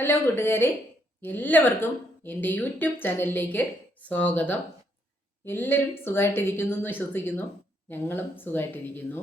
Hello കൂട്ടുകാരെ, എല്ലാവർക്കും എൻ്റെ യൂട്യൂബ് ചാനലിലേക്ക് സ്വാഗതം. എല്ലാവരും സുഖമായിട്ടിരിക്കുന്നു എന്ന് വിശ്വസിക്കുന്നു. ഞങ്ങളും സുഖമായിട്ടിരിക്കുന്നു.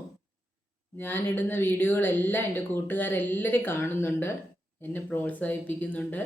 ഞാനിടുന്ന വീഡിയോകളെല്ലാം എൻ്റെ കൂട്ടുകാരെല്ലാവരും കാണുന്നുണ്ട്, എന്നെ പ്രോത്സാഹിപ്പിക്കുന്നുണ്ട്.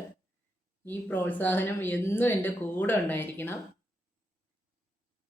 ഈ പ്രോത്സാഹനം എന്നും എൻ്റെ കൂടെ ഉണ്ടായിരിക്കണം.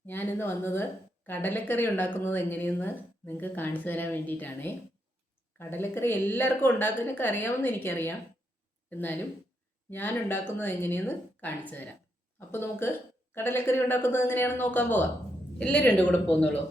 ഞാനിന്ന് വന്നത് കടലക്കറി ഉണ്ടാക്കുന്നത് എങ്ങനെയെന്ന് നിങ്ങൾക്ക് കാണിച്ചു തരാൻ വേണ്ടിയിട്ടാണേ. കടലക്കറി എല്ലാവർക്കും ഉണ്ടാക്കാനൊക്കെ അറിയാമെന്ന് എനിക്കറിയാം, എന്നാലും ഞാൻ ഉണ്ടാക്കുന്നത് എങ്ങനെയെന്ന് കാണിച്ചു തരാം. അപ്പോൾ നമുക്ക് കടലക്കറി ഉണ്ടാക്കുന്നത് എങ്ങനെയാണെന്ന് നോക്കാൻ പോവാം. എല്ലാവരും എൻ്റെ കൂടെ പോകുന്നുള്ളൂ.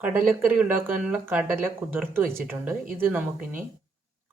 കടലക്കറി ഉണ്ടാക്കാനുള്ള കടല കുതിർത്ത് വെച്ചിട്ടുണ്ട്. ഇത് നമുക്കിനി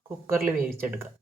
കുക്കറിൽ വേവിച്ചെടുക്കാം.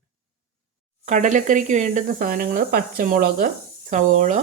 കടലക്കറിക്ക് വേണ്ടുന്ന സാധനങ്ങൾ പച്ചമുളക്, സവോള,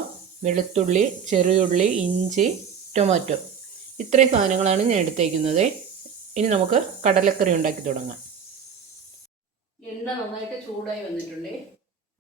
വെളുത്തുള്ളി, ചെറിയുള്ളി, ഇഞ്ചി, ടൊമാറ്റോ. ഇത്രയും സാധനങ്ങളാണ് ഞാൻ എടുത്തേക്കുന്നത്. ഇനി നമുക്ക് കടലക്കറി ഉണ്ടാക്കി തുടങ്ങാം. എണ്ണ നന്നായിട്ട് ചൂടായി വന്നിട്ടുണ്ട്.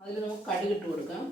അതിൽ നമുക്ക് കടുകിട്ട് കൊടുക്കാം.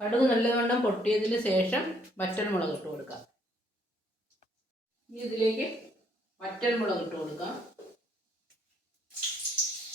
കടുക് നല്ലവണ്ണം പൊട്ടിയതിന് ശേഷം വറ്റൽമുളക് ഇട്ട് കൊടുക്കാം. ഇനി ഇതിലേക്ക് വറ്റൽമുളക് ഇട്ട് കൊടുക്കാം.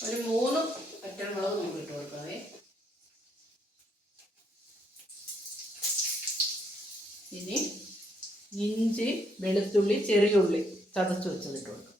ഒരു 3 വറ്റൽമുളക് നമുക്ക് ഇട്ട് കൊടുക്കാവേ. ഇനി ഇഞ്ചി, വെളുത്തുള്ളി, ചെറിയുള്ളി ചതച്ച് വെച്ചതിട്ട് കൊടുക്കാം.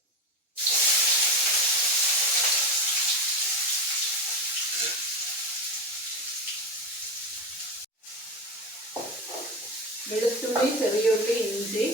വെളുത്തുള്ളി, ചെറിയുള്ളി, ഇഞ്ചി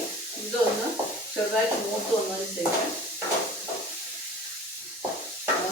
ഇതൊന്ന് ചെറുതായിട്ട് മൂത്ത് വന്നതിന് ശേഷം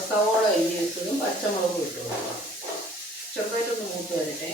സവോള അരിഞ്ഞ് വെച്ചതും പച്ചമുളകും ഇട്ട് കൊടുക്കാം. ചെറുതായിട്ടൊന്ന് മൂത്ത് വരട്ടെ.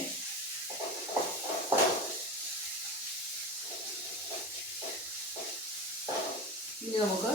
ഇനി നമുക്ക്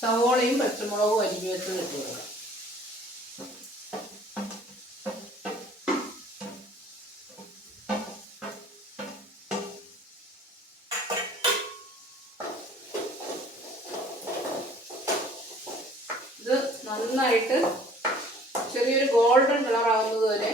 സവോളയും പച്ചമുളകും അരിഞ്ഞ് വെച്ചത് ഇട്ട് കൊടുക്കാം. ഇത് നന്നായിട്ട് ചെറിയൊരു ഗോൾഡൻ കളർ ആവുന്നത് വരെ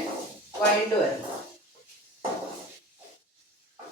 വഴണ്ട് വരണം.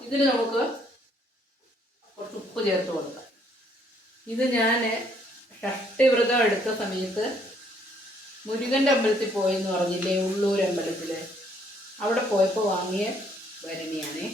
ഇതിൽ നമുക്ക് കുറച്ച് ഉപ്പ് ചേർത്ത് കൊടുക്കാം. ഇത് ഞാൻ ഷഷ്ടിവ്രതം എടുത്ത സമയത്ത് മുരുകൻ്റെ അമ്പലത്തിൽ പോയെന്ന് പറഞ്ഞില്ലേ, ഉള്ളൂർ അമ്പലത്തിൽ, അവിടെ പോയപ്പോൾ വാങ്ങിയ ഭരണിയാണേ.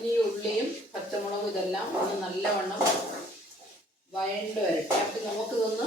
ഇനി ഉള്ളിയും പച്ചമുളകും ഇതെല്ലാം ഒന്ന് നല്ലവണ്ണം വഴണ്ട് വരട്ടെ. അപ്പം നമുക്കിതൊന്ന്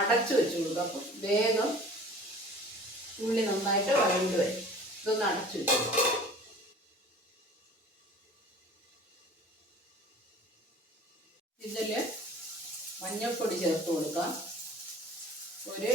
അടച്ചു വെച്ച് കൊടുക്കാം. അപ്പം വേഗം ഉള്ളി നന്നായിട്ട് വഴണ്ട് വരും. ഇതൊന്ന് അടച്ചു വെച്ച് കൊടുക്കാം. ഇതിൽ മഞ്ഞൾപ്പൊടി ചേർത്ത് കൊടുക്കാം. ഒരു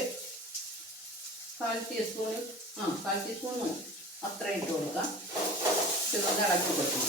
1/4 ടീസ്പൂൺ, 1/4 ടീസ്പൂൺ അത്ര ഇട്ട് കൊടുക്കാം. ഇതൊന്ന് ഇളക്കി കൊടുക്കണം.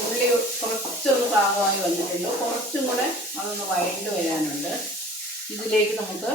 ഉള്ളി കുറച്ചൊന്ന് പാകമായി വന്നിട്ടുണ്ട്. കുറച്ചും കൂടെ അതൊന്ന് വഴണ്ട് വരാനുണ്ട്. ഇതിലേക്ക് നമുക്ക്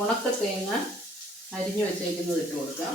ഉണക്ക തേങ്ങ അരിഞ്ഞു വെച്ചേക്കുന്നത് ഇട്ട് കൊടുക്കാം.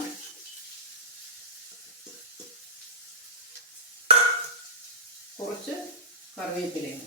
കുറച്ച് കറിവേപ്പിലയും.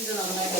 ഇത് നന്നായിട്ട്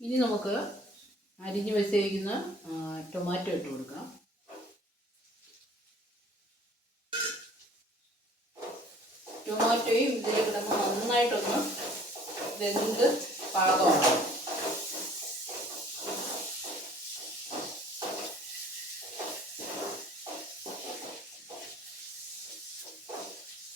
ഇനി നമുക്ക് അരിഞ്ഞു വെച്ചേക്കുന്ന ടൊമാറ്റോ ഇട്ട് കൊടുക്കാം. ടൊമാറ്റോയും ഇതിൽ കിടന്ന് നന്നായിട്ടൊന്ന് വെന്ത് പാകമാണ്.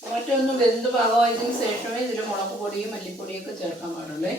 ടൊമാറ്റോ ഒന്ന് വെന്ത് പാകമായതിന് ശേഷമേ ഇതിൽ മുളക് പൊടിയും മല്ലിപ്പൊടിയൊക്കെ ചേർക്കാൻ പാടുള്ളേ.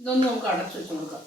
ഇതൊന്ന് നമുക്ക് അടച്ചു വെച്ച് കൊടുക്കാം.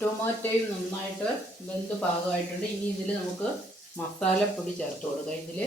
ടൊമാറ്റോയും നന്നായിട്ട് വെന്ത് പാകമായിട്ടുണ്ട്. ഇനി ഇതിൽ നമുക്ക് മസാലപ്പൊടി ചേർത്ത് കൊടുക്കാം. ഇതിൽ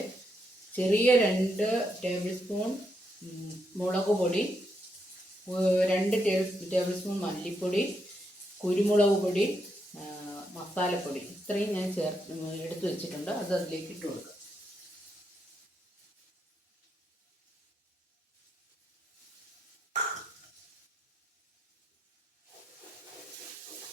ചെറിയ 2 ടേബിൾ സ്പൂൺ മുളക് പൊടി, 2 ടേബിൾ സ്പൂൺ മല്ലിപ്പൊടി, കുരുമുളക് പൊടി, മസാലപ്പൊടി ഇത്രയും ഞാൻ എടുത്ത് വെച്ചിട്ടുണ്ട്. അത് അതിലേക്ക് ഇട്ട് കൊടുക്കുക.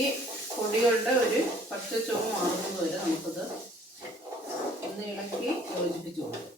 ഈ പൊടികളുടെ ഒരു പച്ച ചുവ മാറുന്നത് വരെ നമുക്കിത് ഒന്ന് ഇളക്കി യോജിപ്പിച്ചു കൊടുക്കും.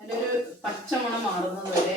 അതിൻ്റെ ഒരു പച്ചമണം മാറുന്നത് വരെ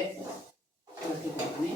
ഇളക്കി കൊടുക്കണേ.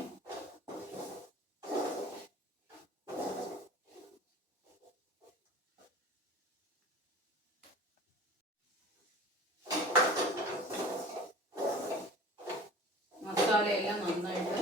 മസാലയെല്ലാം നന്നായിട്ട്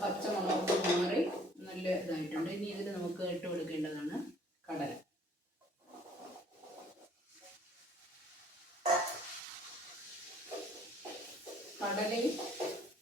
പച്ചമുളകൊക്കെ മാറി നല്ല ഇതായിട്ടുണ്ട്. ഇനി ഇതിൽ നമുക്ക് ഇട്ട് കൊടുക്കേണ്ടതാണ് കടല. കടലയും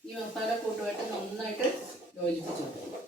ഈ മസാല കൂട്ടുമായിട്ട് നന്നായിട്ട് യോജിപ്പിച്ചു കൊടുക്കും.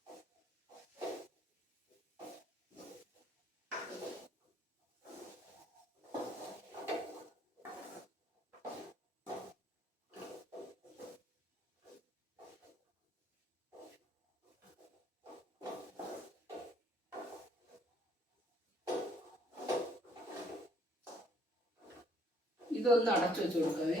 ഇതൊന്ന് അടച്ചു വെച്ച് കൊടുക്കവേ.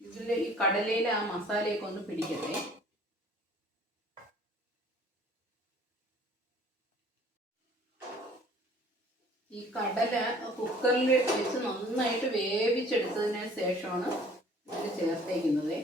ഇതിൽ ഈ കടലയിൽ ആ മസാലയൊക്കെ ഒന്ന് പിടിക്കട്ടെ. ഈ കടല കുക്കറിൽ വെച്ച് നന്നായിട്ട് വേവിച്ചെടുത്തതിന് ശേഷമാണ് ഇതിൽ ചേർത്തേക്കുന്നത്.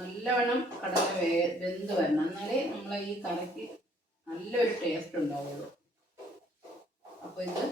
നല്ലവണ്ണം കടല വെന്ത് വരണം, എന്നാലേ നമ്മളെ ഈ കറിക്ക് നല്ലൊരു ടേസ്റ്റ് ഉണ്ടാവുള്ളൂ. അപ്പോൾ ഇത്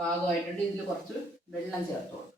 പാകമായിട്ടുണ്ട്. ഇതിൽ കുറച്ച് വെള്ളം ചേർത്തോളൂ.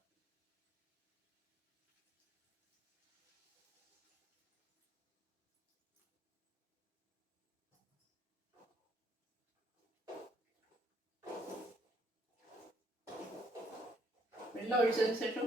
വെള്ളം ഒഴിച്ചതിന് ശേഷം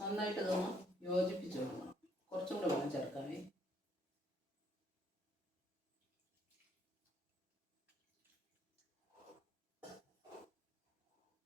നന്നായിട്ട് ഇതൊന്ന് യോജിപ്പിച്ച് കൊടുക്കണം. കുറച്ചും കൂടെ വെള്ളം ചേർക്കാമേ.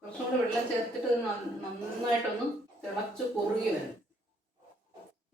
കുറച്ചും കൂടെ വെള്ളം ചേർത്തിട്ട് നന്നായിട്ടൊന്ന് തിളച്ച് കുറുകി വരണം.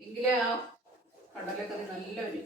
എങ്കിലേ ആ കടലക്കറി നല്ലൊരു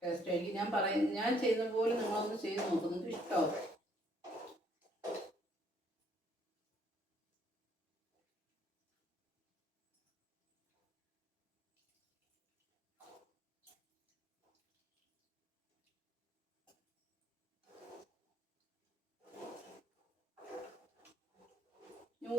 ടേസ്റ്റ് ആയിരിക്കും. ഞാൻ ചെയ്യുന്ന പോലെ നിങ്ങളൊന്ന് ചെയ്ത് നോക്കും, നിങ്ങൾക്ക് ഇഷ്ടമാവും.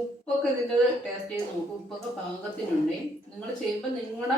ഉപ്പൊക്കെ ഇതിൻ്റെ ടേസ്റ്റ് ചെയ്ത് നോക്കും. ഉപ്പൊക്കെ പാകത്തിനുണ്ടേ. നിങ്ങൾ ചെയ്യുമ്പോൾ നിങ്ങളുടെ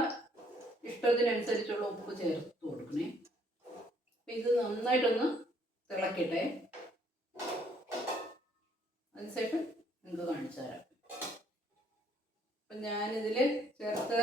ഇഷ്ടത്തിനനുസരിച്ചുള്ള ഉപ്പ് ചേർത്ത് കൊടുക്കണേ. അപ്പം ഇത് നന്നായിട്ടൊന്ന് തിളക്കട്ടെ. അതിനുശേഷം നിങ്ങൾക്ക് കാണിച്ചു തരാം. അപ്പം ഞാനിതിൽ ചേർത്ത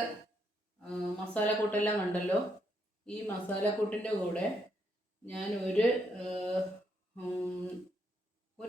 മസാലക്കൂട്ടെല്ലാം കണ്ടല്ലോ. ഈ മസാലക്കൂട്ടിൻ്റെ കൂടെ ഞാൻ ഒരു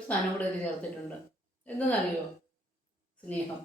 സാധനം കൂടെ ഇതിൽ ചേർത്തിട്ടുണ്ട്. എന്താണെന്നറിയോ? സ്നേഹം.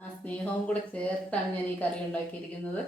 ആ സ്നേഹവും കൂടെ ചേർത്താണ് ഞാൻ ഈ കറി ഉണ്ടാക്കിയിരിക്കുന്നത്.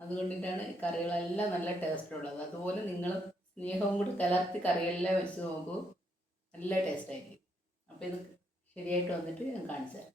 അതുകൊണ്ടിട്ടാണ് ഈ കറികളെല്ലാം നല്ല ടേസ്റ്റ് ഉള്ളത്. അതുപോലെ നിങ്ങൾ സ്നേഹവും കൂടി കലർത്തി കറിയെല്ലാം വെച്ച് നോക്കൂ, നല്ല ടേസ്റ്റ് ആയിരിക്കും. അപ്പോൾ ഇത് ശരിയായിട്ട് വന്നിട്ട് ഞാൻ കാണിച്ചു തരാം.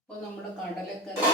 അപ്പോൾ നമ്മുടെ കടലക്കറി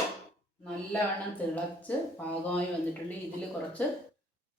നല്ലവണ്ണം തിളച്ച് പാകമായി വന്നിട്ടുണ്ട്. ഇതിൽ കുറച്ച്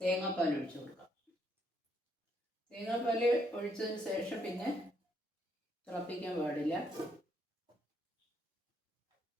തേങ്ങാപ്പാൽ ഒഴിച്ചു കൊടുക്കാം. തേങ്ങാപ്പാൽ ഒഴിച്ചതിന് ശേഷം പിന്നെ തിളപ്പിക്കാൻ പാടില്ല.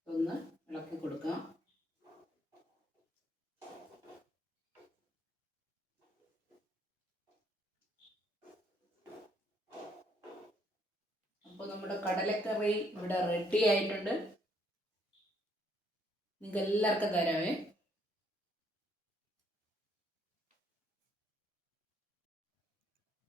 ഒന്ന് ഇളക്കി കൊടുക്കാം. അപ്പോൾ നമ്മുടെ കടലക്കറി ഇവിടെ റെഡി ആയിട്ടുണ്ട്. നിങ്ങൾക്ക് എല്ലാവർക്കും തരാമേ.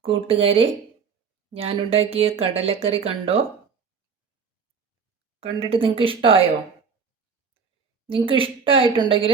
കൂട്ടുകാരെ, ഞാനുണ്ടാക്കിയ കടലക്കറി കണ്ടോ? കണ്ടിട്ട് നിങ്ങൾക്ക് ഇഷ്ടമായോ? നിങ്ങൾക്ക് ഇഷ്ടമായിട്ടുണ്ടെങ്കിൽ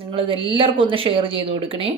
നിങ്ങളിതെല്ലാവർക്കും ഒന്ന് ഷെയർ ചെയ്ത് കൊടുക്കണേ.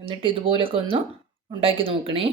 എന്നിട്ട് ഇതുപോലൊക്കെ ഒന്ന് ഉണ്ടാക്കി നോക്കണേ.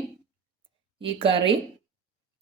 ഈ കറി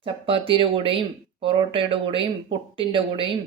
ചപ്പാത്തിയുടെ കൂടെയും പൊറോട്ടയുടെ കൂടെയും പുട്ടിൻ്റെ കൂടെയും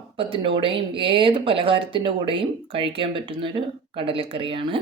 അപ്പത്തിൻ്റെ കൂടെയും ഏത് പലഹാരത്തിൻ്റെ കൂടെയും കഴിക്കാൻ പറ്റുന്നൊരു കടലക്കറിയാണ്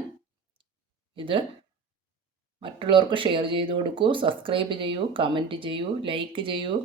ഇത്. മറ്റുള്ളവർക്ക് ഷെയർ ചെയ്ത് കൊടുക്കൂ, സബ്സ്ക്രൈബ് ചെയ്യൂ, കമൻറ്റ് ചെയ്യൂ, ലൈക്ക് ചെയ്യൂ.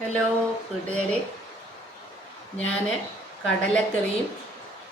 ഹലോ കൂട്ടുകാരെ, ഞാൻ കടലക്കറിയും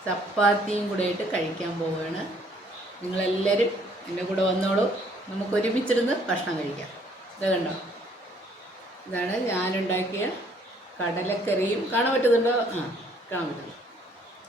ചപ്പാത്തിയും കൂടെ ആയിട്ട് കഴിക്കാൻ പോവുകയാണ്. നിങ്ങളെല്ലാവരും എൻ്റെ കൂടെ വന്നോളൂ, നമുക്ക് ഒരുമിച്ചിരുന്ന് ഭക്ഷണം കഴിക്കാം. ഇത് കണ്ടോ, ഇതാണ് ഞാനുണ്ടാക്കിയ കടലക്കറിയും. കാണാൻ പറ്റുന്നുണ്ടോ? കാണാൻ പറ്റുന്നു.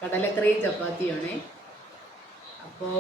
കടലക്കറിയും ചപ്പാത്തിയുമാണ്. അപ്പോൾ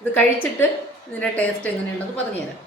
ഇത് കഴിച്ചിട്ട് ഇതിൻ്റെ ടേസ്റ്റ് എങ്ങനെയുണ്ടെന്ന് പറഞ്ഞുതരാം.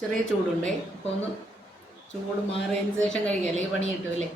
ചെറിയ ചൂടുണ്ടേ, അപ്പോൾ ഒന്ന് ചൂട് മാറിയതിന് ശേഷം കഴിക്കാം, അല്ലെങ്കിൽ പണി കിട്ടുമല്ലേ.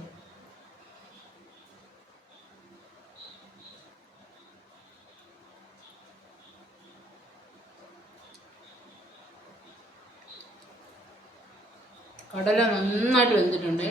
കടല നന്നായിട്ട് വെന്തിട്ടുണ്ട്.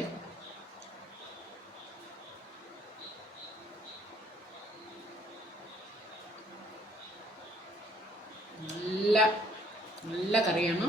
നല്ല കറിയാണ്,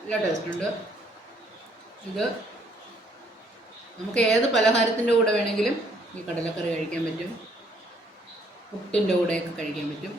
നല്ല ടേസ്റ്റുണ്ട്. ഇത് നമുക്ക് ഏത് പലഹാരത്തിൻ്റെ കൂടെ വേണമെങ്കിലും ഈ കടലക്കറി കഴിക്കാൻ പറ്റും, പുട്ടിൻ്റെ കൂടെയൊക്കെ കഴിക്കാൻ പറ്റും.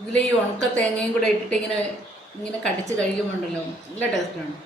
ഇതിൽ ഈ ഉണക്ക തേങ്ങയും കൂടെ ഇട്ടിട്ട് ഇങ്ങനെ കടിച്ച് കഴിക്കുമ്പോണ്ടല്ലോ നല്ല ടേസ്റ്റാണ്.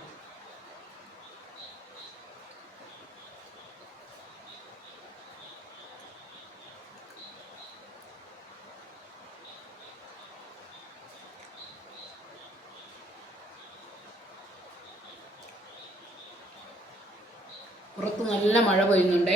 പുറത്ത് നല്ല മഴ പെയ്യുന്നുണ്ട്.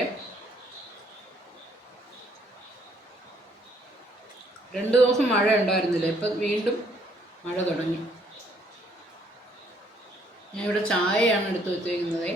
2 ദിവസം മഴ ഉണ്ടായിരുന്നില്ല, ഇപ്പം വീണ്ടും മഴ തുടങ്ങി. ഞാനിവിടെ ചായയാണ് എടുത്ത് വെച്ചേക്കുന്നത്.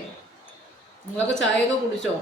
നിങ്ങളൊക്കെ ചായയൊക്കെ കുടിച്ചോ?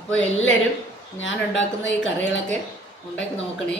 അപ്പോൾ എല്ലാവരും ഞാനുണ്ടാക്കുന്ന ഈ കറികളൊക്കെ ഉണ്ടാക്കി നോക്കണേ.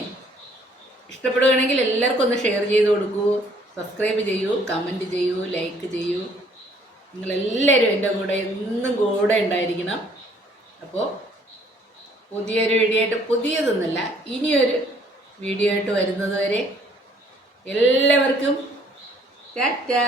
ഇഷ്ടപ്പെടുകയാണെങ്കിൽ എല്ലാവർക്കും ഒന്ന് ഷെയർ ചെയ്ത് കൊടുക്കൂ, സബ്സ്ക്രൈബ് ചെയ്യൂ, കമൻറ്റ് ചെയ്യൂ, ലൈക്ക് ചെയ്യൂ. നിങ്ങളെല്ലാവരും എൻ്റെ കൂടെ എന്നും കൂടെ ഉണ്ടായിരിക്കണം. അപ്പോൾ പുതിയൊരു വീഡിയോ ആയിട്ട്, പുതിയതൊന്നുമല്ല, ഇനിയൊരു വീഡിയോ ആയിട്ട് വരുന്നത് വരെ എല്ലാവർക്കും ടാറ്റാ,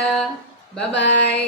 ബൈ ബൈ.